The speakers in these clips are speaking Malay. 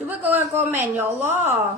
Cuba korang komen. Ya Allah.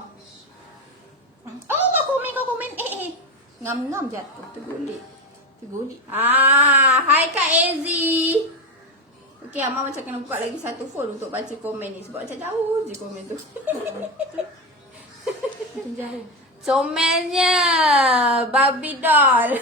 Oh, kau komen. Ngam-ngam jatuh. Tergulik. Hai Kak Ezi. Okey, Amar macam kena buka lagi satu phone untuk baca komen ni. Sebab macam jauh je komen tu. Macam jauh. Comelnya Barbie doll.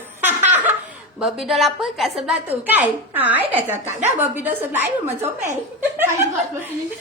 Barbie doll apa kat sebelah tu kan? I dah cakap dah Barbie doll sebelah I memang comel. Hai juga sebelah sini.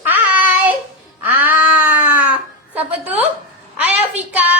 Hai. Siapa tu? Hai Afika.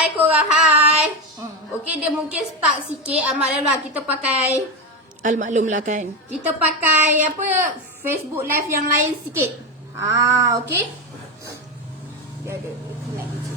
Hai korang, hai. Okey, dia mungkin stuck sikit. Amat lah kita pakai Al-maklum lah kan. kita pakai apa Facebook live yang lain sikit. Okey. Dia ada connect je.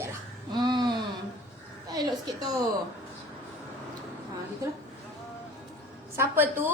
Yalah. Elok sikit tu. Gitu lah. Siapa tu?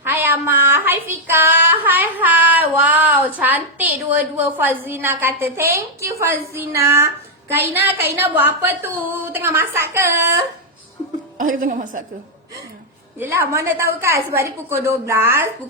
Hai Amma, hai Fika, hai. Wow, cantik dua-dua. Fazina kata thank you Fazina. Kaina buat apa tu? Tengah masak ke? Kita tengah masak ke? Yelah, mana tahu kan sebab dia pukul 12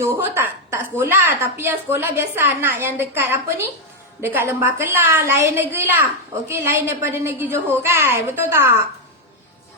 Johor tak sekolah. Tapi yang sekolah biasa anak yang dekat apa ni? Dekat Lembah Kelang, lain negeri lah. Okey, lain daripada negeri Johor kan? Betul tak?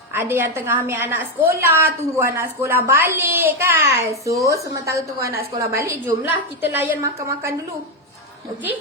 Ada yang tengah ambil anak sekolah, tunggu anak sekolah balik kan. So, sementara tunggu anak sekolah balik, jomlah kita layan makan-makan dulu. Okey?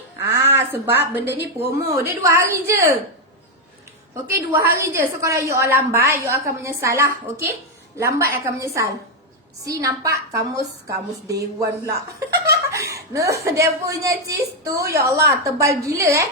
Sebab benda ni promo. Dia 2 hari je. Okey, 2 hari je. So, kalau you all lambat, you akan menyesal lah. Okey? Lambat akan menyesal. Si nampak kamus dewan pula. No, dia punya cheese tu, ya Allah, tebal gila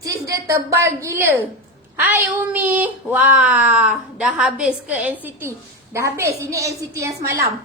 Cheese dia tebal gila. Hai Umi. Wah, dah habis ke NCT? Dah habis. Ini NCT yang semalam.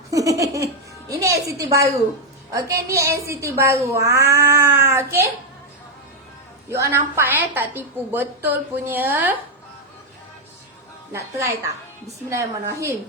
Ini NCT baru. Okey, ni NCT baru. Okey. You all nampak tak tipu betul punya. Nak try tak? Bismillahirrahmanirrahim.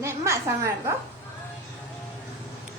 Nikmat sangat kau.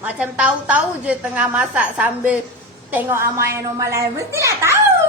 Macam tahu-tahu je tengah masak sambil tengok Amar yang normal lain. Mestilah tahu.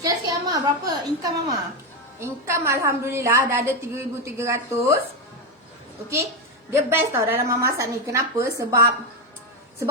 Share sikit Amma, berapa income Amma? Income Alhamdulillah dah ada 3,300. Okey. Dia best tau dalam memasak ni. Kenapa? Sebab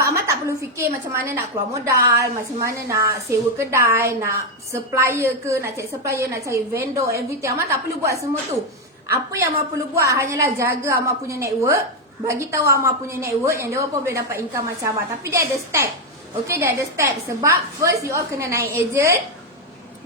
Amar tak perlu fikir macam mana nak keluar modal, macam mana nak sewa kedai, nak supplier ke, nak cari supplier, nak cari vendor, everything. Amar tak perlu buat semua tu. Apa yang Amar perlu buat hanyalah jaga Amar punya network. Bagi tahu Amar punya network yang dia pun boleh dapat income macam Amar. Tapi dia ada step. Okey, dia ada step. Sebab first you all kena naik agent.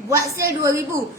Buat sale 2,000.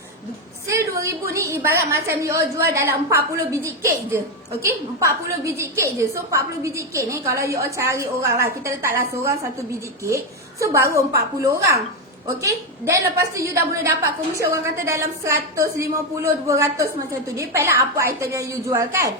Sale 2,000 ni ibarat macam you all jual dalam 40 biji kek je. Okey, 40 biji kek je. So 40 biji kek ni kalau you all cari orang lah, kita letaklah seorang 1 biji kek. So baru 40 orang. Okey, dan lepas tu you dah boleh dapat komisen orang kata dalam 150, 200 macam tu. Depend lah apa item yang you jual kan.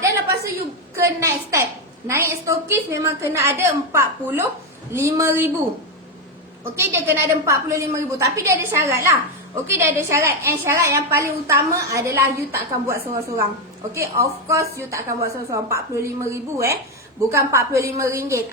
Dan lepas tu you ke next step. Naik stokis memang kena ada 45,000. Okey, dia kena ada 45,000. Tapi dia ada syarat lah. Okey, dia ada syarat. And syarat yang paling utama adalah you tak akan buat seorang-seorang. Okey, of course you tak akan buat seorang-seorang. 45,000 bukan RM45.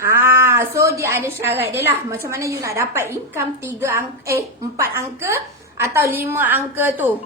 So dia ada syarat dia lah. Macam mana you nak dapat income 4 angka atau 5 angka tu.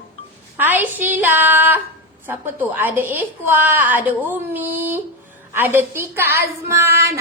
Hai Sheila. Siapa tu? Ada Ikhwa, ada Umi, ada Tika Azman.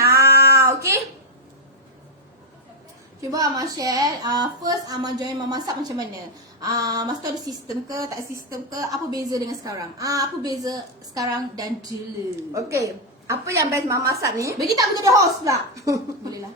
Okey. Cuba Amma share. First Amma join memasak macam mana? Masa tu ada sistem ke, tak sistem ke? Apa beza dengan sekarang? Apa beza sekarang dan dulu? Okey. Apa yang best memasak ni? Bagi tak betul dia host pula. Boleh lah.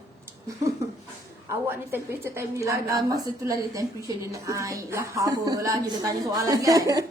Awak ni temperature time ni lah. Masa tu lah dia temperature dia naik lah. Apa lah kita tanya soalan kan.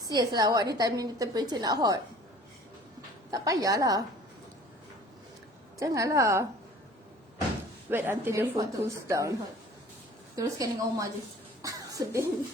Serius lah awak ni time ni temperature nak hot. Tak payahlah. Janganlah. Wait until the food cools down. Teruskan dengan Omar je. Sedih.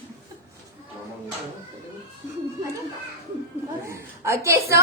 Okay, so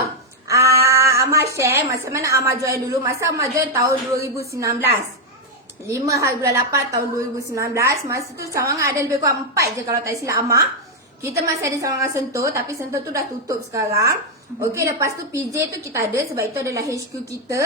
Amar share macam mana Amar join dulu. Masa Amar join tahun 2019, 5 hari bulan 8 tahun 2019. Masa tu cawangan ada lebih kurang 4 je kalau tak silap Amar. Kita masih ada cawangan Sentul, tapi Sentul tu dah tutup sekarang. Okey, lepas tu PJ tu kita ada sebab itu adalah HQ kita.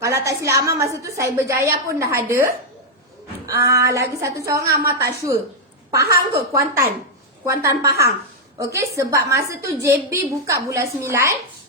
Kalau tak silap Amar masa tu Cyberjaya pun dah ada. lagi satu cawangan Amar tak sure. Pahang kot, Kuantan Pahang. Okay, sebab masa tu JB buka bulan 9,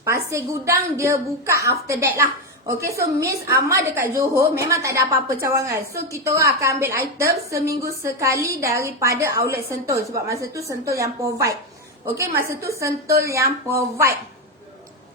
Pasir Gudang dia buka after that lah. Okay, so Miss Amar dekat Johor memang tak ada apa-apa cawangan. So kita orang akan ambil item seminggu sekali daripada outlet Sentul. Sebab masa tu Sentul yang provide. Okay, masa tu Sentul yang provide.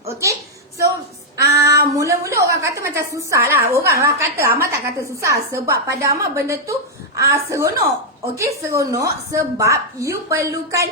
Okay, so mula-mula orang kata macam susah lah. Orang lah kata, Amar tak kata susah. Sebab pada Amar benda tu seronok. Okay, seronok sebab you perlukan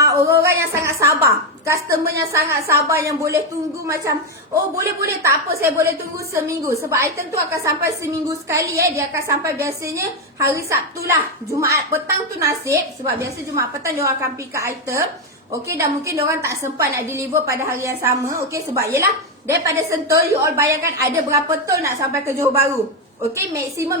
orang-orang yang sangat sabar. Customer yang sangat sabar, yang boleh tunggu macam, oh boleh tak apa, saya boleh tunggu seminggu. Sebab item tu akan sampai seminggu sekali. Dia akan sampai biasanya hari Sabtu lah. Jumaat petang tu nasib. Sebab biasa Jumaat petang dia orang akan pick up item. Okay, dan mungkin dia orang tak sempat nak deliver pada hari yang sama. Okay, sebab yelah, daripada Sentul, you all bayangkan ada berapa tol nak sampai ke Johor Bahru. Okay, maksimum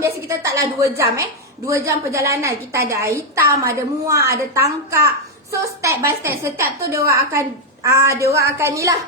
biasa kita taklah 2 jam 2 jam perjalanan. Kita ada air hitam, ada muar, ada tangkap. So step by step, setiap tu diorang akan ni lah.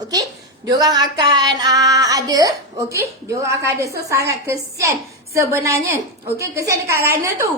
Okay, diorang akan ada. Okay, diorang akan ada. So sangat kesian sebenarnya. Okay, kesian dekat runner tu.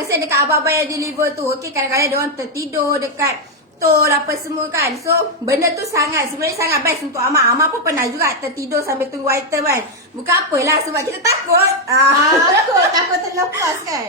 Kesian dekat abang-abang yang deliver tu. Okay, kadang-kadang diorang tertidur dekat tol apa semua kan. So benda tu sebenarnya sangat best untuk Amar. Amar pun pernah juga tertidur sambil tunggu item kan. Bukan apalah, sebab kita takut. Takut terlepas kan.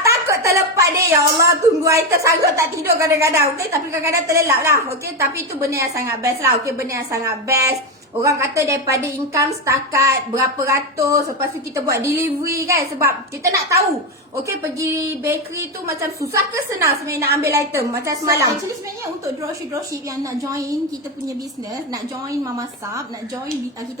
Takut terlepas dia. Ya Allah, tunggu item sanggup tak tidur kadang-kadang. Okay, tapi kadang-kadang terlelap lah. Okay, tapi tu benda yang sangat best lah. Okay, benda yang sangat best. Orang kata daripada income setakat berapa ratus, lepas tu kita buat delivery kan. Sebab kita nak tahu, okay, pergi bakery tu macam susah ke senang sebenarnya nak ambil item. Macam semalam. Actually sebenarnya untuk dropship yang nak join kita punya business, nak join Mama Sap, nak join kita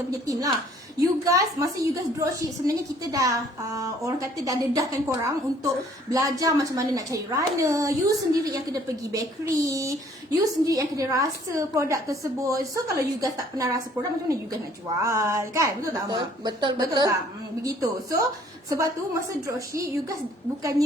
punya team lah. You guys, masa you guys dropship, sebenarnya kita dah orang kata dah dedahkan korang untuk belajar macam mana nak cari runner. You sendiri yang kena pergi bakery, you sendiri yang kena rasa produk tersebut. So kalau you guys tak pernah rasa produk, macam mana you guys nak jual kan? Betul tak Mak? Betul. Tak? Begitu. So sebab tu masa dropship, you guys bukan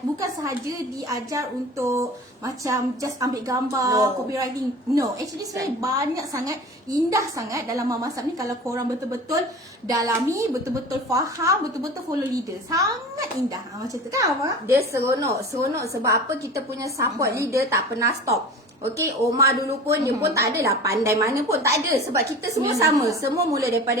sahaja diajar untuk macam just ambil gambar, copywriting. No, actually sebenarnya banyak sangat, indah sangat dalam Mama Sap ni kalau korang betul-betul dalami, betul-betul faham, betul-betul follow leader. Sangat indah. Macam tu kan Mama? Dia seronok sebab apa, kita punya support leader tak pernah stop. Okay, Omar dulu pun dia pun tak adalah pandai mana pun, tak ada. Sebab kita semua sama. Semua mula daripada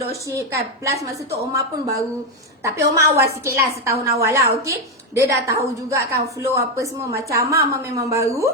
dropship kan. Plus masa tu Omar pun baru. Tapi Omar awal sikit lah, setahun awal lah. Okay, dia dah tahu juga kan flow apa semua. Macam Amar memang baru.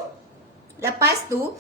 Lepas tu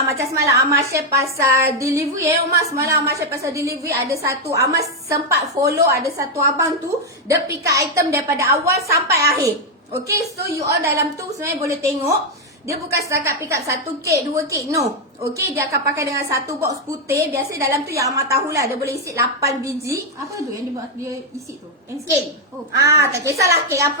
macam semalam Amar share pasal delivery Omar semalam Amar share pasal delivery. Ada satu, Amar sempat follow, ada satu abang tu, dia pick up item daripada awal sampai akhir. Okay, so you all dalam tu sebenarnya boleh tengok. Dia bukan setakat pick up 1 kek, 2 kek, no. Okay, dia akan pakai dengan satu box putih. Biasa dalam tu yang Amar tahulah, dia boleh isi 8 biji. Apa tu yang dia isi tu? Kek. Tak kisahlah kek apa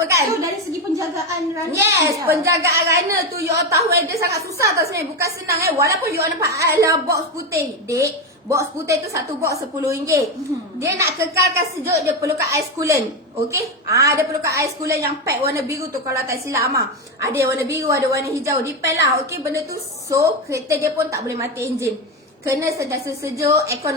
kan. So dari segi penjagaan runner. Yes, penjagaan runner tu you all tahu dia sangat susah tau sebenarnya. Bukan senang Walaupun you all nampak box putih. Dek, box putih tu satu box RM10. Dia nak kekalkan sejuk, dia perlukan ais coolant. Okay, dia perlukan ais coolant yang pack warna biru tu kalau tak silap Amar. Ada yang warna biru, ada warna hijau. Depend lah. Okay, benda tu. So kereta dia pun tak boleh mati enjin. Kena sentiasa sejuk. Aircon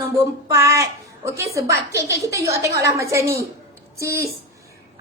nombor 4. Okay, sebab kek-kek kita you all tengok lah macam ni. Cheese,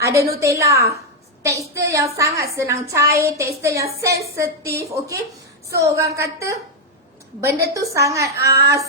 ada Nutella. Tekstur yang sangat senang cair, tekstur yang sensitif. Okay, so orang kata benda tu sangat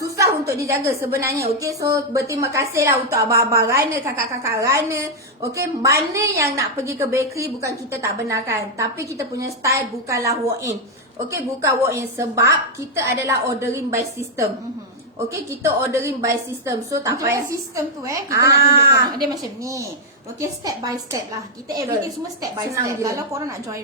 susah untuk dijaga sebenarnya. Okay, so berterima kasih lah untuk abang-abang runner, kakak-kakak runner. Okay, mana yang nak pergi ke bakery bukan kita tak benarkan, tapi kita punya style bukanlah walk-in. Okay, bukan walk-in sebab kita adalah ordering by system. Okay, kita ordering by system. So tak payah sistem tu kita nak tunjukkan. Dia macam ni. Okay, step by step lah. Kita everything semua step by senang step. je. Kalau korang nak join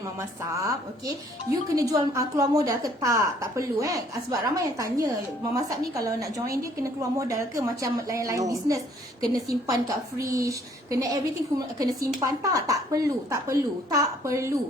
Mama Sap, okay, you kena jual keluar modal ke tak? Tak perlu sebab ramai yang tanya, Mama Sap ni kalau nak join dia kena keluar modal ke macam lain-lain business? Kena simpan kat fridge, kena everything kena simpan tak? Tak perlu.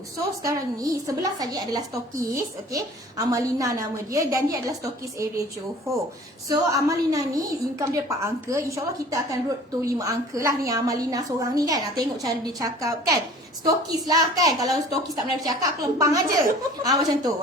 So sekarang ni sebelah saja adalah stokis, okay? Amalina nama dia dan dia adalah stokis area Johor. So Amalina ni income dia 4 angka. InsyaAllah kita akan road to 5 angka lah ni Amalina seorang ni. ni kan, tengok cara dia cakap kan. Stokis lah kan. Kalau stokis tak pernah bercakap, aku lempang aja. Macam tu.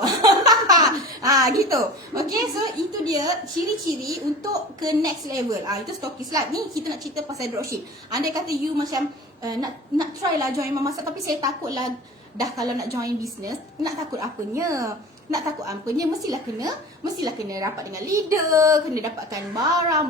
Gitu. Okay, so itu dia ciri-ciri untuk ke next level. Itu stokis lah. Ni kita nak cerita pasal dropship. Andai kata you macam nak try lah join Mama Sap, tapi saya takut lah dah kalau nak join business, nak takut apanya? Nak takut apanya? Mestilah kena rapat dengan leader, kena dapatkan barang,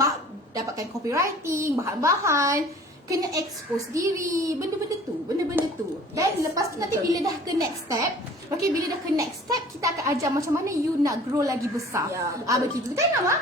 dapatkan copywriting, bahan-bahan, kena expose diri, benda-benda tu. Dan lepas tu nanti bila dah ke next step, okay, bila dah ke next step, kita akan ajar macam mana you nak grow lagi besar. Ya, betul. Begitu. Betul tak, Mak?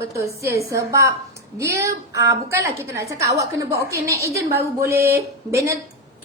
Betul sis. Sebab dia bukanlah kita nak cakap awak kena buat okay naik agent baru boleh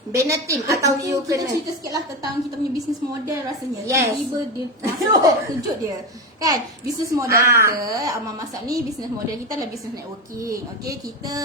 banner team atau you kita kena cerita sikit lah tentang kita punya business model rasanya. Yes. Tiba-tiba dia masuk kejut dia. Kan? Business model kita, Mama Sap ni business model kita adalah business networking. Okay, kita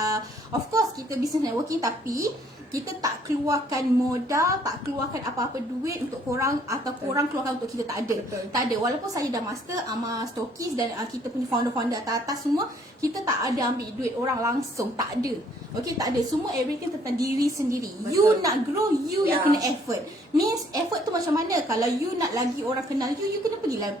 of course kita business networking, tapi kita tak keluarkan modal, tak keluarkan apa-apa duit untuk korang atau korang keluarkan untuk kita, tak ada. Betul. Tak ada. Walaupun saya dah master ama stokis dan kita punya founder-founder atas semua, kita tak ada ambil duit orang langsung, tak ada. Okay, tak ada. Semua everything tentang diri sendiri. Betul. You nak grow, you yang kena effort. Means effort tu macam mana? Kalau you nak lagi orang kenal you kena pergilah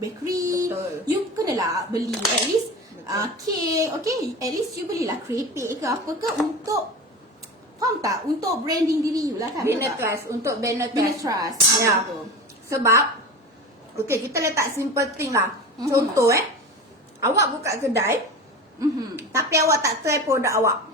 bakery. Betul. You kenalah beli at least cake. Okay, at least you belilah keripik ke apa ke untuk, faham tak? Untuk branding diri you lah kan. banner trust, untuk banner Business trust. trust. Ya. Betul. Sebab okay, kita letak simple thing lah. Contoh awak buka kedai, tapi awak tak try produk awak.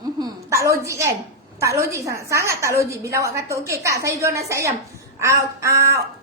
Tak logik kan? Tak logik sangat. Sangat tak logik. Bila awak kata, okay kak, saya jual nasi ayam.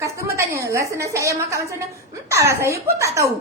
Customer tanya, rasa nasi ayam makan macam mana? Entahlah, saya pun tak tahu.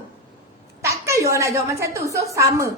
Takkan you nak jawab macam tu. So, sama.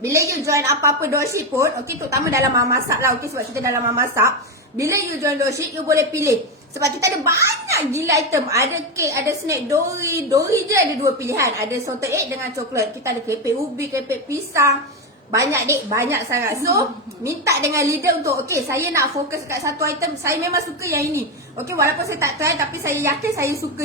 Bila you join apa-apa dropship pun, okay, terutama dalam Mama Sap lah, okay, sebab kita dalam Mama Sap. Bila you join dropship, you boleh pilih. Sebab kita ada banyak gila item. Ada kek, ada snack, dori. Dori je ada 2 pilihan. Ada salted egg dengan coklat. Kita ada keripik ubi, keripik pisang. Banyak dek, banyak sangat. So, minta dengan leader untuk, okay, saya nak fokus kat satu item. Saya memang suka yang ini. Okay, walaupun saya tak try, tapi saya yakin saya suka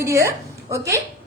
dia. Okay,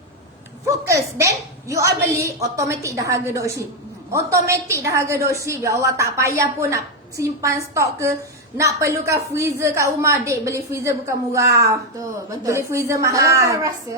fokus. Then, you all beli, automatic dah harga dropship. Automatic dah harga dropship. Ya Allah, tak payah pun nak simpan stok ke, nak perlukan freezer kat rumah. Dek, beli freezer bukan murah. Betul. Beli freezer Kalau mahal. korang rasa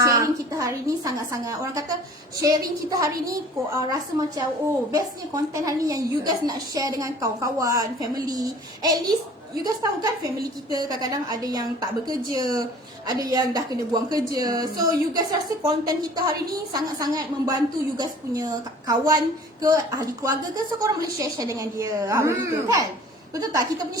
sharing kita hari ni sangat-sangat, orang kata sharing kita hari ni rasa macam bestnya content hari ni yang you guys nak share dengan kawan-kawan, family. At least you guys tahu kan family kita kadang-kadang ada yang tak bekerja, ada yang dah kena buang kerja. So you guys rasa konten kita hari ni sangat-sangat membantu you guys punya kawan ke, ahli keluarga ke, so korang boleh share-share dengan dia. Begitu kan? Betul tak? Kita punya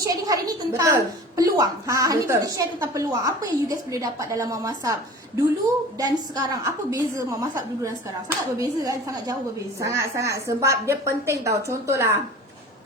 sharing hari ni tentang peluang. Hari ni kita share tentang peluang. Apa yang you guys boleh dapat dalam Mama Sap dulu dan sekarang. Apa beza Mama Sap dulu dan sekarang? Sangat berbeza kan? Sangat jauh berbeza. Sangat-sangat. Sebab dia penting tau. Contohlah,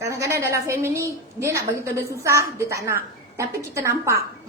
kadang-kadang dalam family ni, dia nak bagi tahu dia susah, dia tak nak. Tapi kita nampak.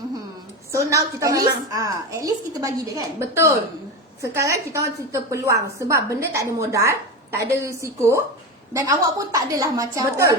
So now kita at least kita bagi dia kan? Betul. Sekarang kita orang cerita peluang. Sebab benda tak ada modal, tak ada risiko. Dan awak pun tak adalah macam Betul.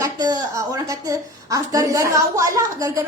orang kata gara-gara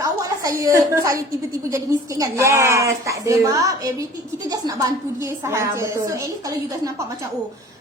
awak lah saya tiba-tiba jadi miskin kan. Yes, tak ada. Sebab everything kita just nak bantu dia sahaja. betul. So at least kalau you guys nampak macam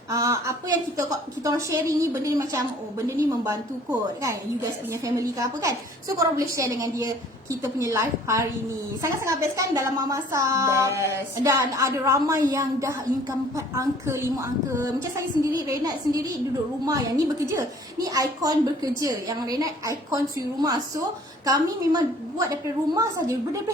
apa yang kita orang sharing ni, benda ni macam benda ni membantu kot kan, you guys punya family ke apa kan. So korang boleh share dengan dia kita punya live hari ni. Sangat-sangat best kan dalam Mama Sap. Best. Dan ada ramai yang dah income 4 angka, 5 angka. Macam saya sendiri, Renat sendiri duduk rumah, yang ni bekerja. Ni Icon bekerja, yang Renat Icon suri rumah. So kami memang buat daripada rumah saja, daripada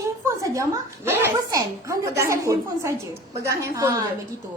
handphone saja, Mak. 100%, 100% handphone saja. Pegang handphone je. Begitu.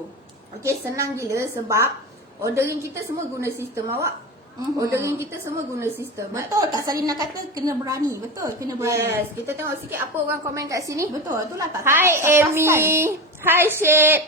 Okay, senang gila sebab ordering kita semua guna sistem awak. Ordering kita semua guna sistem. Betul, Kak Salina kata kena berani. Betul, kena berani. Yes, kita tengok sikit apa orang komen kat sini. Betul, itulah tak. Hai Amy. Hai Syed.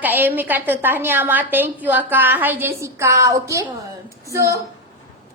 Kak Amy kata tahniah Ma, thank you Kak. Hai Jessica. Okay. So,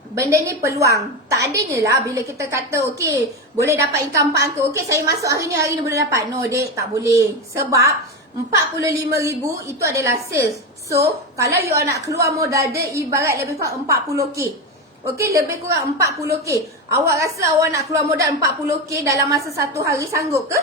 benda ni peluang. Tak adanya lah bila kita kata okay, boleh dapat income 4 angka. Okay, saya masuk hari ni boleh dapat. No dek, tak boleh. Sebab 45,000 itu adalah sales. So, kalau you nak keluar modal dia ibarat lebih kurang 40k. Okay, lebih kurang 40k. Awak rasa awak nak keluar modal 40k dalam masa 1 hari, sanggup ke?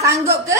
Sanggup ke?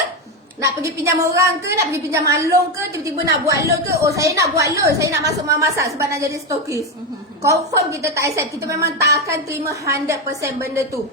Nak pergi pinjam orang ke? Nak pergi pinjam along ke? Tiba-tiba nak buat loan ke? Oh, saya nak buat loan. Saya nak masuk Mama Sap sebab nak jadi stokis. Confirm kita tak accept. Kita memang tak akan terima 100% benda tu.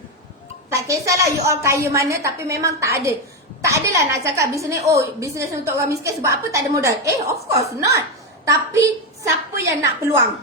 Tak kisahlah you all kaya mana, tapi memang tak ada. Tak adalah nak cakap bisnes bisnes untuk orang miskin sebab apa tak ada modal. Of course not. Tapi siapa yang nak peluang?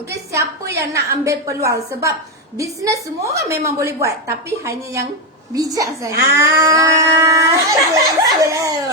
Okay, siapa yang nak ambil peluang? Sebab bisnes semua orang memang boleh buat, tapi hanya yang Bijak saja.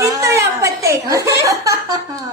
Itu yang penting. Okay?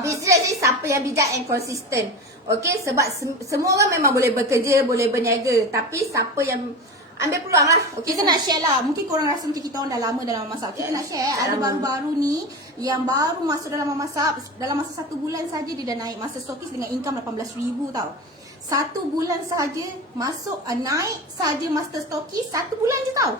Bisnes ni siapa yang bijak and consistent. Okay, sebab semua orang memang boleh bekerja, boleh berniaga, tapi siapa yang ambil peluang lah. Okay, Kita nak share lah. Mungkin korang rasa mungkin kita orang dah lama dalam memasak. Kita nak share. Ada baru-baru ni yang baru masuk dalam memasak. Dalam masa 1 bulan saja dia dah naik. Masa stokis dengan income 18,000 tau. 1 bulan saja masuk naik saja master stokis 1 bulan je tau.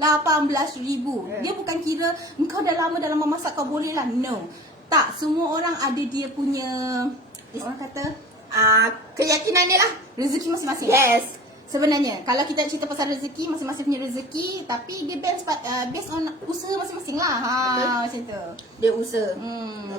18,000. Dia bukan kira kau dah lama dalam memasak kau boleh lah. No. Tak, semua orang ada dia punya orang kata keyakinan dia lah. rezeki masing-masing. Yes. Sebenarnya kalau kita cerita pasal rezeki, masing-masing punya rezeki, tapi dia based on usaha masing-masing lah. Macam tu. Dia usaha.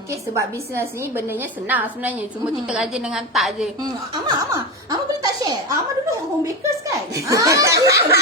Okay, sebab bisnes ni bendanya senang sebenarnya. Cuma kita rajin dengan tak je. Ama boleh tak share? Ama dulu home bakers kan? Itu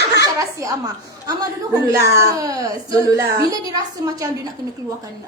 macam rahsia Ama. Ama dulu home bakers. So, bila dia rasa macam dia nak kena keluarkan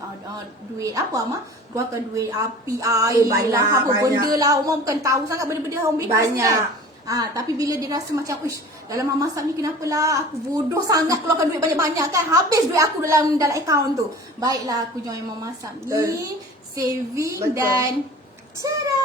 duit apa Ama? Keluarkan duit api, air, banyak. benda lah. Oma bukan tahu sangat benda-benda home bakers Banyak. kan? Tapi bila dia rasa macam uish, dalam memasak ni kenapalah aku bodoh sangat keluarkan duit banyak-banyak kan, habis duit aku dalam akaun tu. Baiklah aku join memasak ni, saving. Betul. Dan tada,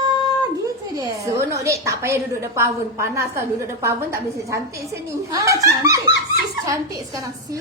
gitu dia. Seronok dek, tak payah duduk depan oven. Panas tau, duduk depan oven tak boleh cantik sini. Cantik. Sis cantik sekarang sis.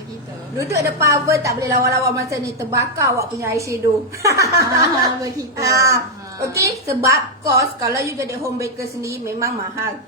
Begitu. Duduk depan oven tak boleh lawa-lawa macam ni, terbakar awak punya eyeshadow. Begitu. Okay, sebab cost kalau you jadi home baker sendiri memang mahal.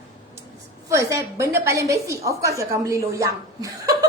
First benda paling basic, of course you akan beli loyang.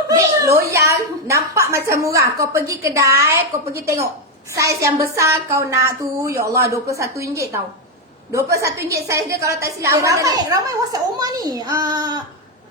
Dek, loyang nampak macam murah. Kau pergi kedai, kau pergi tengok saiz yang besar kau nak tu, ya Allah, RM21 tau. RM21 saiz dia kalau tak silap. Ramai WhatsApp Oma ni.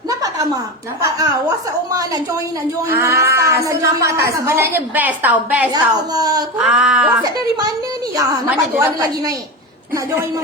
Nampak tak Ama? Nampak. WhatsApp Oma nak join memasak. Nampak tak? Sebenarnya best tau. Ya Allah, kau WhatsApp dari mana ni? Nampak tu ada lagi naik. Nak join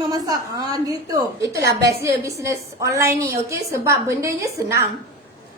memasak. Gitu. Itulah best dia bisnes online ni, okay? Sebab bendanya senang.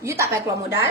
You tak payah keluar modal.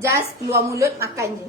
Just keluar mulut, makan je.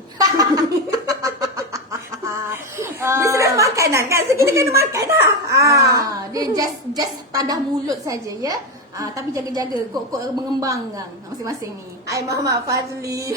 Bisnes makanan kan? So kita kena makan dah. Dia just tadah mulut saja ya. Tapi jaga-jaga kok mengembangkan masing-masing ni. I Muhammad Fazli.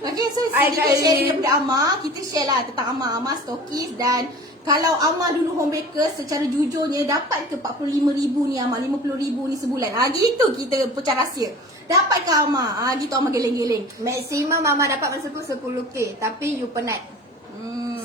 Okay, so sedikit share daripada Ama. Kita share lah tentang Ama stokis. Dan kalau Ama dulu home baker secara jujurnya dapat ke 45,000 ni Ama, 50,000 ni sebulan. Gitu kita pecah rahsia. Dapat ke Ama? Gitu Ama geleng-geleng. Maksimum Mama dapat masa tu 10K. Tapi you penat.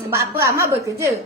Sebab apa? Ama bekerja.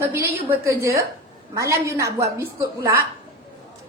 So bila you bekerja, malam you nak buat biskut pula,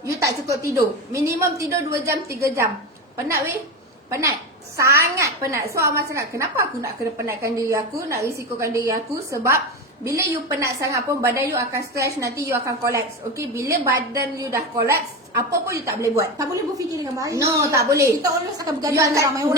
you tak cukup tidur. Minimum tidur 2 jam, 3 jam. Penat weh. Penat. Sangat penat. So Amar cakap, kenapa aku nak kena penatkan diri aku, nak risikokan diri aku? Sebab bila you penat sangat pun, badan you akan stretch, nanti you akan collapse. Okay, bila badan you dah collapse, apa pun you tak boleh buat. Tak boleh berfikir dengan baik. No, tak boleh. Kita always akan bergaduh You dengan ramai orang.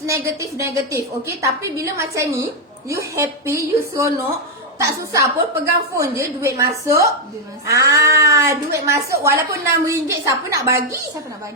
Negatif. Okay, tapi bila macam ni, you happy, you seronok, tak susah pun, pegang phone je, duit masuk. Duit masuk walaupun RM6, siapa nak bagi?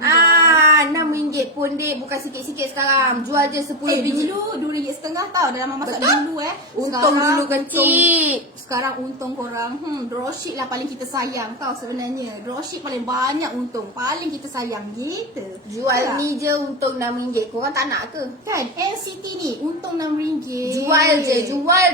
RM6 pun dek, bukan sikit-sikit sekarang. Jual je 10 biji. Dulu RM2.5 tau dalam memasak dulu Untung dulu kecil. Sekarang untung korang dropship lah paling kita sayang tau sebenarnya. Dropship paling banyak untung, paling kita sayang gitu. Jual ni je untung RM6. Korang tak nak ke? Kan NCT ni untung RM6. Jual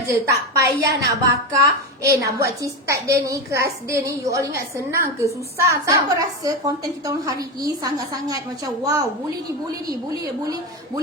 je. Tak payah nak bakar. Nak buat cheese tart dia ni, keras dia ni, you all ingat senang ke? Susah tau. Siapa rasa konten kita orang hari ni sangat-sangat macam wow, boleh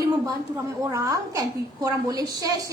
membantu ramai orang kan? Korang boleh share,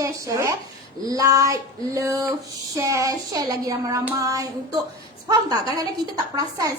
like, love, share lagi ramai-ramai untuk, faham tak? Kadang-kadang kita tak perasan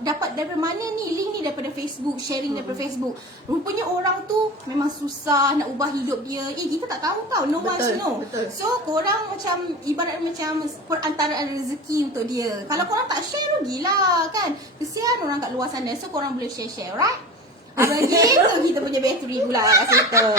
dapat daripada mana ni, link ni daripada Facebook, sharing daripada Facebook. Rupanya orang tu memang susah nak ubah hidup dia. Kita tak tahu tau, no one know. Betul. So korang macam ibarat macam perantaraan rezeki untuk dia. Kalau korang tak share, rugilah kan. Kesian orang kat luar sana. So korang boleh share, right? Begitu kita punya bateri pula kat situ.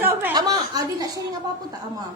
Comel. Ama, ada nak sharing apa-apa tak Ama?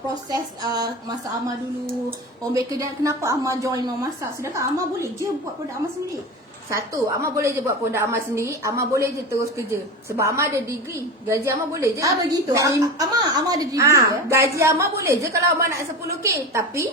Proses masak Ama dulu, homemaker, dan kenapa Ama join memasak? Sedangkan Ama boleh je buat produk Ama sendiri. Satu, Ama boleh je buat produk Ama sendiri. Ama boleh je terus kerja. Sebab Ama ada degree. Gaji Ama boleh je. Begitu. Ama ada degree ya? Gaji Ama boleh je kalau Ama nak 10k. Tapi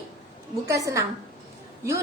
bukan senang. You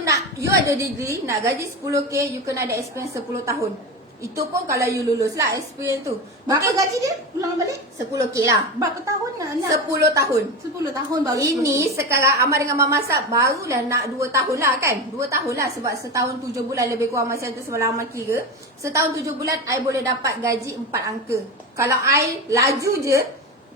ada degree, nak gaji 10k, you kena ada experience 10 tahun. Itu pun kalau you lulus lah experience tu. Berapa gaji dia? Ulang balik? 10k lah. Berapa tahun nak? 10 tahun. 10 tahun baru. Ini sekarang Ama dengan Mama Sab barulah nak 2 tahun lah kan. 2 tahun lah sebab setahun 7 bulan lebih kurang macam tu sebab Ama kira. Setahun 7 bulan I boleh dapat gaji 4 angka. Kalau I laju je,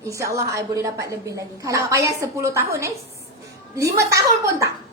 InsyaAllah I boleh dapat lebih lagi. Tak payah 10 tahun 5 tahun pun tak.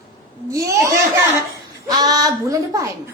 Yeah. Bulan depan. 5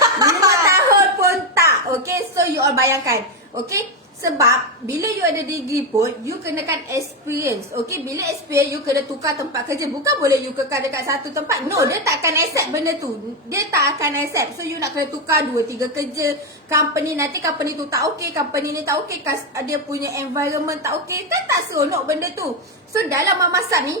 tahun pun tak. Okay, so you all bayangkan. Okay, sebab bila you ada degree pun, you kenakan experience. Okay, bila experience, you kena tukar tempat kerja. Bukan boleh you kekal dekat satu tempat. No, dia tak akan accept benda tu. Dia tak akan accept. So you nak kena tukar 2-3 kerja. Company nanti company tu tak okay, company ni tak okay, dia punya environment tak okay. Kan tak seronok benda tu. So dalam memasak ni,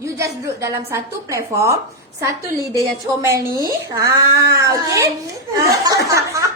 you just duduk dalam satu platform, satu leader yang comel ni. Okay.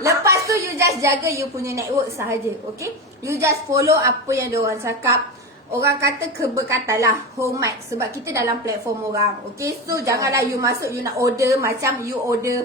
Lepas tu you just jaga you punya network sahaja. Okay. You just follow apa yang diorang cakap. Orang kata keberkatan lah, hormat. Sebab kita dalam platform orang. Okay. So janganlah you masuk, you nak order macam you order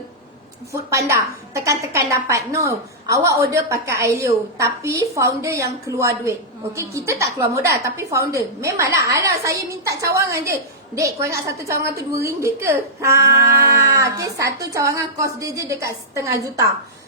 Food Panda, tekan-tekan dapat. No, awak order pakai Ailio, tapi founder yang keluar duit. Okay, kita tak keluar modal, tapi founder. Memanglah, alah saya minta cawangan je. Dek, kau ingat satu cawangan tu RM2 ke? Okay, satu cawangan kos dia je dekat RM500,000.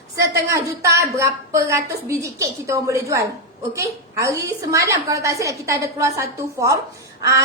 RM500,000, berapa ratus biji kek kita orang boleh jual. Okay, hari semalam kalau tak silap kita ada keluar satu form.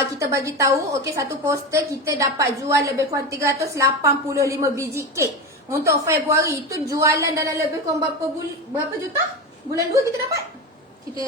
Kita bagi tahu, okay, satu poster kita dapat jual lebih kurang 385 biji kek. Untuk Februari itu jualan dalam lebih kurang berapa juta? Bulan 2 kita dapat? Kita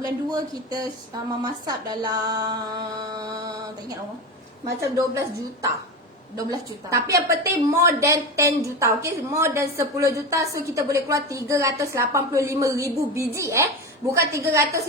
bulan 2 kita memasak dalam, tak ingat orang. Macam 12 juta. 12 juta. Tapi yang penting more than 10 juta. Okay, more than 10 juta. So kita boleh keluar 385,000 biji Bukan 385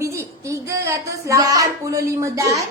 biji, 385 dan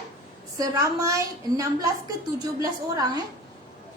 seramai 16 ke 17 orang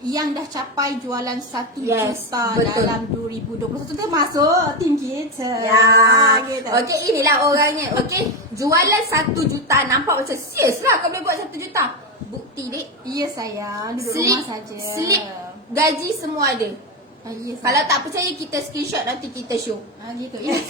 yang dah capai jualan 1 juta betul. dalam 2021 tu masuk tim kita. Ya, gitu. Okay, inilah orangnya. Okay, jualan 1 juta nampak macam serius lah kau boleh buat 1 juta. Bukti dek. Ya sayang, duduk rumah saja. Slip gaji semua ada. Yes, kalau tak percaya kita screenshot nanti kita show. Gitu. Yes.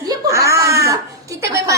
dia pun bakal juga. Kita memang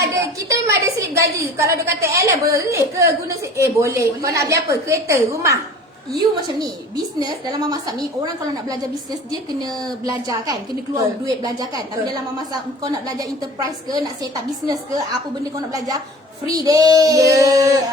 ada slip gaji. Kalau dia kata boleh ke guna slip? Boleh. Kau nak beli apa? Kereta, rumah. You macam ni, bisnes dalam memasak ni, orang kalau nak belajar bisnes dia kena belajar kan, kena keluar duit belajar kan. Tapi dalam memasak kau nak belajar enterprise ke, nak set up bisnes ke, apa benda kau nak belajar, free deh.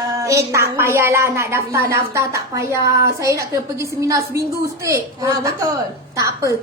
Tak payahlah nak daftar tak payah. Saya nak kena pergi seminar seminggu straight. Betul. Tak apa.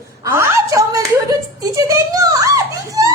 Comel dulu teacher tengok. Teacher.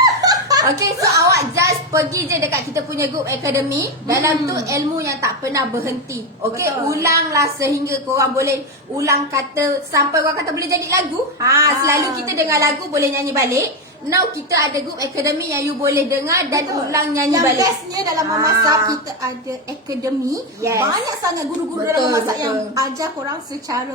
Okay, so awak just pergi je dekat kita punya group academy. Dalam tu ilmu yang tak pernah berhenti. Okay, ulanglah sehingga korang boleh ulang kata sampai korang kata boleh jadi lagu. Selalu kita dengar lagu boleh nyanyi balik. Now kita ada group academy yang you boleh dengar dan ulang nyanyi balik. Yang bestnya dalam memasak kita ada academy. Banyak sangat guru-guru dalam memasak yang ajar korang secara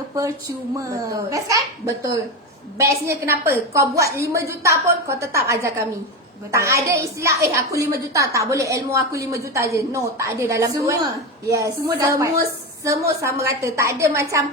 percuma. Betul. Best kan? Betul. Bestnya kenapa? Kau buat 5 juta pun kau tetap ajar kami. Betul. Tak ada istilah aku 5 juta tak boleh, ilmu aku 5 juta je. No, tak ada dalam semua. Tu Yes, semua sama rata. Tak ada macam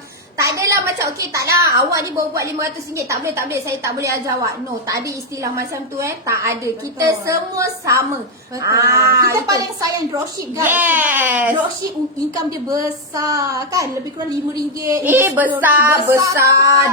okey taklah awak ni baru buat RM500 tak boleh saya tak boleh ajar awak. No, tak ada istilah macam tu tak ada. Betul. Kita semua sama. Kita paling sayang dropship guys. Yes. Dropship income dia besar kan, lebih kurang RM5. Besar.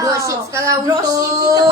Dropship sekarang dropship untung.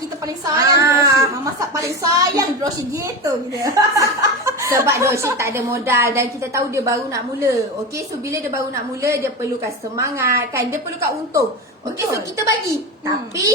kita paling sayang dropship. Memasak paling sayang dropship gitu. Sebab dropship tak ada modal dan kita tahu dia baru nak mula. Okey, so bila dia baru nak mula dia perlukan semangat kan, dia perlukan untung. Okey, so kita bagi. Tapi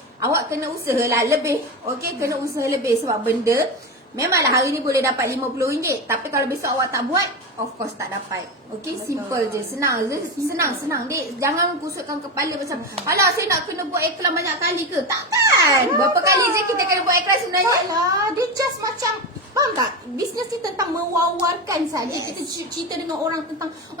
awak kena usahalah lebih. Okey, kena usaha lebih sebab benda Memanglah hari ni boleh dapat RM50, tapi kalau besok awak tak buat, of course tak dapat. Okay, simple je, senang je. Senang dek. Jangan kusutkan kepala macam, alah saya nak kena buat iklan banyak kali ke? Takkan. Berapa kali je kita kena buat iklan sebenarnya? Taklah, dia just macam, faham tak? Bisnes ni tentang mewawarkan saja. Yes. Kita cerita dengan orang tentang, oh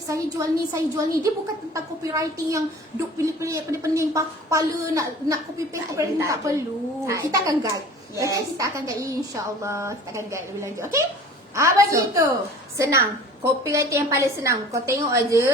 saya jual ni, saya jual ni. Dia bukan tentang copywriting yang duk pilih-pilih pening-pening kepala nak copy paste copywriting, tak perlu. Tak Kita ada. akan guide. Yes. Okay, kita akan guide, insya-Allah. Kita akan guide lebih lanjut. Okay? Begitu. Senang. Copywriting yang paling senang. Kau tengok aja.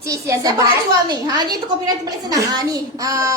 Cheese yang Siapa nak tebal. jual ni? Ni tu copywriting paling senang. Ni,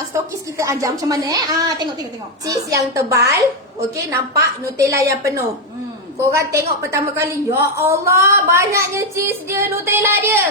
stokis kita ajar macam mana Tengok. Cheese yang tebal. Okay, nampak Nutella yang penuh. Korang tengok pertama kali, ya Allah, banyaknya cheese dia, Nutella dia.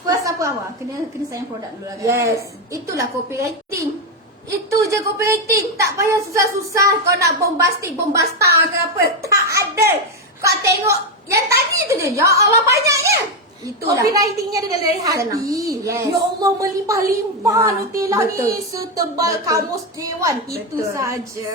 First apa awak? Kena sayang produk dulu lah kan? Yes, itulah copywriting. Itu je copywriting. Tak payah susah-susah. Kau nak bombasta ke apa. Tak ada. Kau tengok yang tadi tu je. Ya Allah, banyaknya. Itulah. Copywritingnya dia dari hati. Senang. Yes. Ya Allah, melimpah-limpah Ya, Nutella betul. ni setebal Betul. kamus dewan. Itu Betul. saja.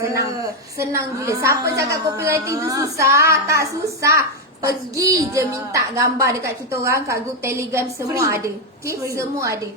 Senang gila. Siapa cakap copywriting tu susah? Tak susah. Pergi je minta gambar dekat kita orang kat grup Telegram, semua Free. ada. Okay? Free. Semua ada.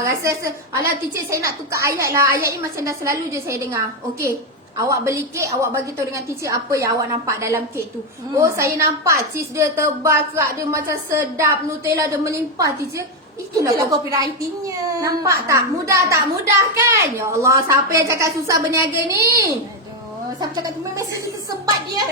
Rasa alah teacher saya nak tukar ayat lah. Ayat ni macam dah selalu je saya dengar. Okey. Awak beli kek, awak bagi tahu dengan teacher apa yang awak nampak dalam kek tu. Oh, saya nampak cheese dia tebal, kerak dia macam sedap, Nutella dia melimpah, teacher. Itulah copywritingnya. Nampak tak? Mudah tak? Mudah kan? Ya Allah, siapa yang cakap susah berniaga ni? Aduh, siapa cakap tu mesti kita sebat dia.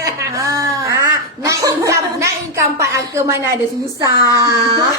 Nak income 4 angka mana ada susah.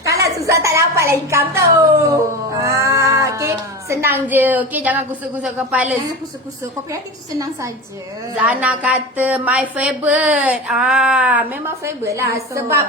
Kalau susah tak dapat lah income tu. Okay, senang je. Okay, jangan kusut-kusut kepala. Jangan kusut-kusut. Copywriting tu senang saja. Zana kata my favourite. Memang favourite lah. Betul. Sebab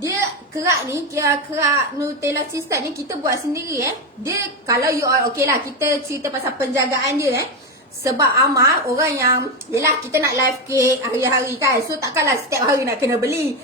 dia kerak ni, kerak Nutella cheese tart ni kita buat sendiri Dia kalau you all, okay lah kita cerita pasal penjagaan dia Sebab Amar orang yang, yelah kita nak live cake hari-hari kan. So takkanlah setiap hari nak kena beli.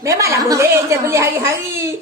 Memanglah boleh je beli hari-hari.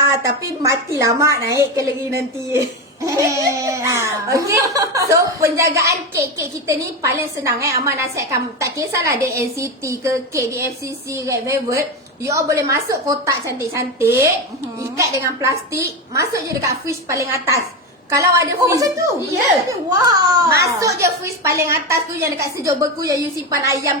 Tapi matilah mak naik kalori nanti. Okay, so penjagaan kek-kek kita ni paling senang Amal nasihatkan, tak kisahlah dia NCT ke kek di FCC, Red Velvet, you all boleh masuk kotak cantik-cantik, ikat dengan plastik, masuk je dekat fridge paling atas. Kalau ada fridge, macam tu? ya, Wow. masuk je fridge paling atas tu yang dekat sejuk beku yang you simpan ayam,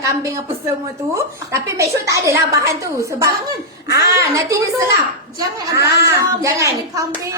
kambing apa semua tu. Tapi make sure tak adalah bahan tu sebab nanti dia serap. Jangan ada ayam, jangan ada kambing.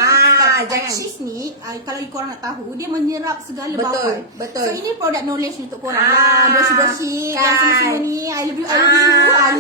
jangan. Cheese ni, kalau korang nak tahu, dia menyerap segala Betul, bawang. betul. So ini product knowledge untuk korang lah. Dosi-dosi kan. yang semua-semua ni. I love you.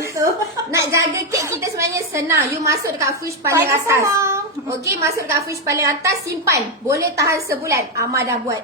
Gitu. Nak jaga kek kita sebenarnya senang. You masuk dekat fridge paling Paling atas. senang. Okey, masuk dekat fridge paling atas, simpan. Boleh tahan sebulan. Amar dah buat.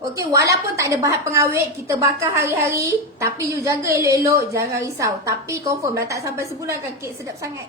Okey, walaupun tak ada bahan pengawet, kita bakar hari-hari, tapi you jaga elok-elok, jangan risau. Tapi confirm dah tak sampai sebulan kan kek sedap sangat.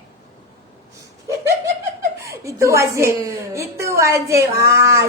Itu wajib. Itu wajib.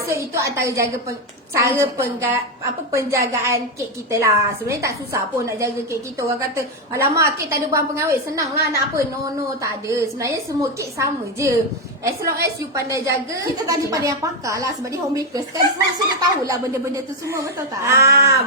So itu antara cara penjagaan kek kita lah. Sebenarnya tak susah pun nak jaga kek kita. Orang kata, alamak kek tak ada bahan pengawet, senang lah nak apa. No, tak ada. Sebenarnya semua kek sama je. As long as you pandai jaga. Kita tadi pada yang pakar lah sebab dia homebakers kan. Semua sudah tahulah benda-benda tu semua, betul tak?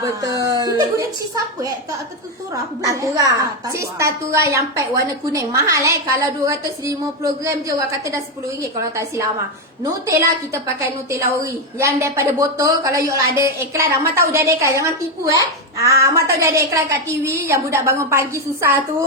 Betul. Kita guna cheese apa Tatura apa benda? Tatura. Cheese Tatura yang pack warna kuning. Mahal Kalau 250 gram je orang kata dah RM10 kalau tak silap Amar. Nutella kita pakai Nutella ori. Yang daripada botol. Kalau you ada iklan, Amar tahu dia ada iklan. Jangan tipu Amar tahu dia ada iklan kat TV yang budak bangun pagi susah tu.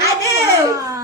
Ada.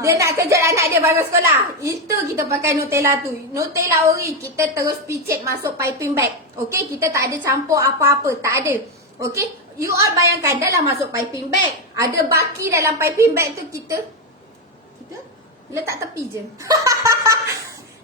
Dia nak kejut anak dia bangun sekolah. Itu kita pakai Nutella tu. Nutella ori kita terus picit masuk piping bag. Okey, kita tak ada campur apa-apa, tak ada. Okey, you all bayangkan dalam masuk piping bag, ada baki dalam piping bag tu kita letak tepi je.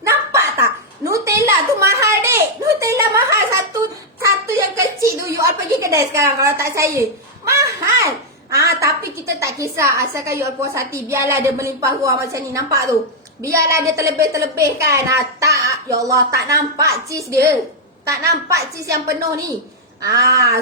Nampak tak? Nutella tu mahal dek. Nutella mahal satu yang kecil tu. You all pergi kedai sekarang kalau tak percaya. Mahal. Tapi kita tak kisah asalkan you all puas hati. Biarlah dia melimpah ruah macam ni. Nampak tu? Biarlah dia terlebih-terlebih kan. Tak. Ya Allah, tak nampak cheese dia. Tak nampak cheese yang penuh ni.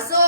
So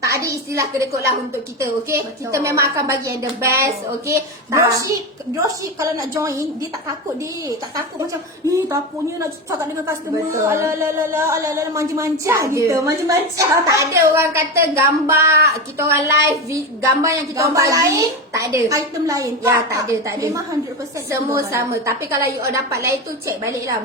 Tak ada istilah kedekut lah untuk kita, okay? Betul. Kita memang akan bagi yang the best, okay? Dropship kalau nak join, dia tak takut dia. Tak takut macam, takutnya nak cakap dengan customer. Betul. Ala manja-manja gitu. Manja-manja. Tak ada orang kata gambar kita orang live, gambar yang kita orang Gambar bagi, lain, tak ada. Item lain. Ya, tak ada. Memang 100% Semua kita sama. Tapi kalau you all dapat lain tu, check balik lah.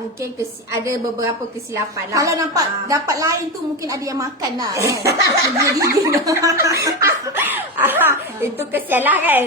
Mungkin ada beberapa kesilapan lah. kalau nampak dapat lain tu mungkin ada yang makan lah kan. Gigi-gigi. Itu kesian lah kan.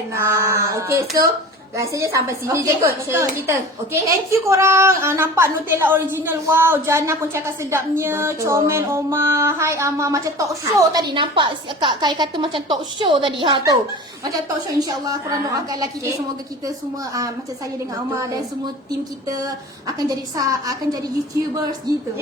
Okay, so rasanya sampai sini je kot sharing kita. Okay. Thank you korang. Nampak Nutella original. Wow, Jana pun cakap sedapnya. Betul. Comel Oma. Hai Ama. Macam talk show tadi. Nampak Kak Kai kata macam talk show tadi. Tu. Macam talk show, insyaAllah. Korang doakanlah kita. Semoga kita semua macam saya dengan Ama dan semua tim kita akan jadi YouTubers gitu.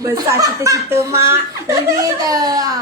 Besar cita-cita mak. Begitu.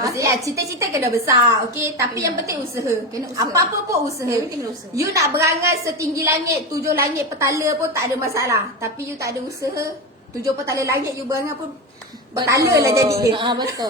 Mestilah cita-cita kena besar. Okay. Tapi yang penting usaha. Kena usaha. Apa-apa pun usaha. Kena usaha. You nak berangan setinggi langit, 7 langit petala pun tak ada masalah. Tapi you tak ada usaha, 7 petala langit you berangan pun petala lah jadi dia. Betul.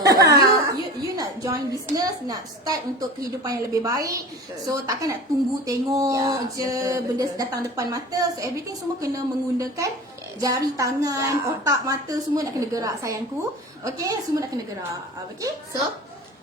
you nak join business, nak start untuk kehidupan yang lebih baik. Betul. So takkan nak tunggu tengok Ya, benda datang depan mata. So everything semua kena menggunakan jari, tangan, otak, mata, semua nak kena gerak sayangku. Okay, semua nak kena gerak. Okay. So,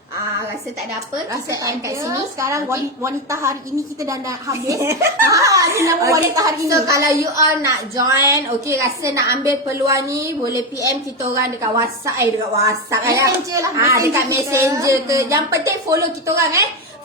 rasa tak ada apa, Rasa kita end tak kat ada. sini. Sekarang Okay. wanita hari ini kita dah nak habis. Ini nama wanita hari ini. So kalau you all nak join, okay, rasa nak ambil peluang ni, boleh PM kita orang dekat WhatsApp, Messenger lah, dekat messenger kita. Messenger ke. Yang penting follow kita orang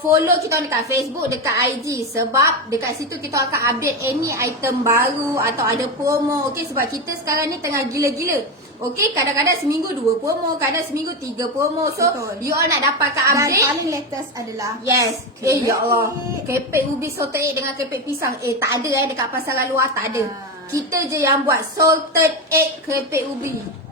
Follow kita orang dekat Facebook, dekat IG. Sebab dekat situ kita akan update any item baru atau ada promo. Okay, sebab kita sekarang ni tengah gila-gila. Okay, kadang-kadang seminggu 2 promo, kadang seminggu 3 promo. So, Betul. you all nak dapatkan Dan update. paling latest adalah Yes. Ya Allah. Kepek ubi salted egg dengan kepek pisang. Tak ada dekat pasaran luar, tak ada. Kita je yang buat salted egg kepek ubi.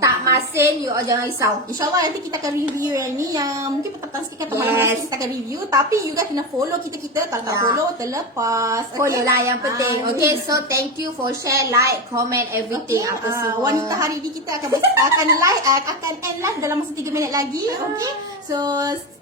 Tak masin, you all jangan risau. InsyaAllah nanti kita akan review yang ni. Yang mungkin petang sikit kan malam kita akan review. Tapi you guys kena follow kita. Kalau tak follow, terlepas. Follow lah yang penting. Okay, so thank you for share, like, comment, everything. Apa semua. Wanita hari ni kita akan akan end live dalam masa 3 minit lagi. Okay. So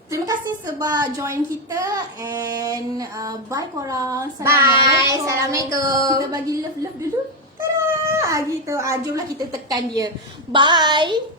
terima kasih sebab join kita. And bye korang. Bye. Assalamualaikum. Kita bagi love dulu. Tada! Gitu. Jomlah kita tekan dia. Bye.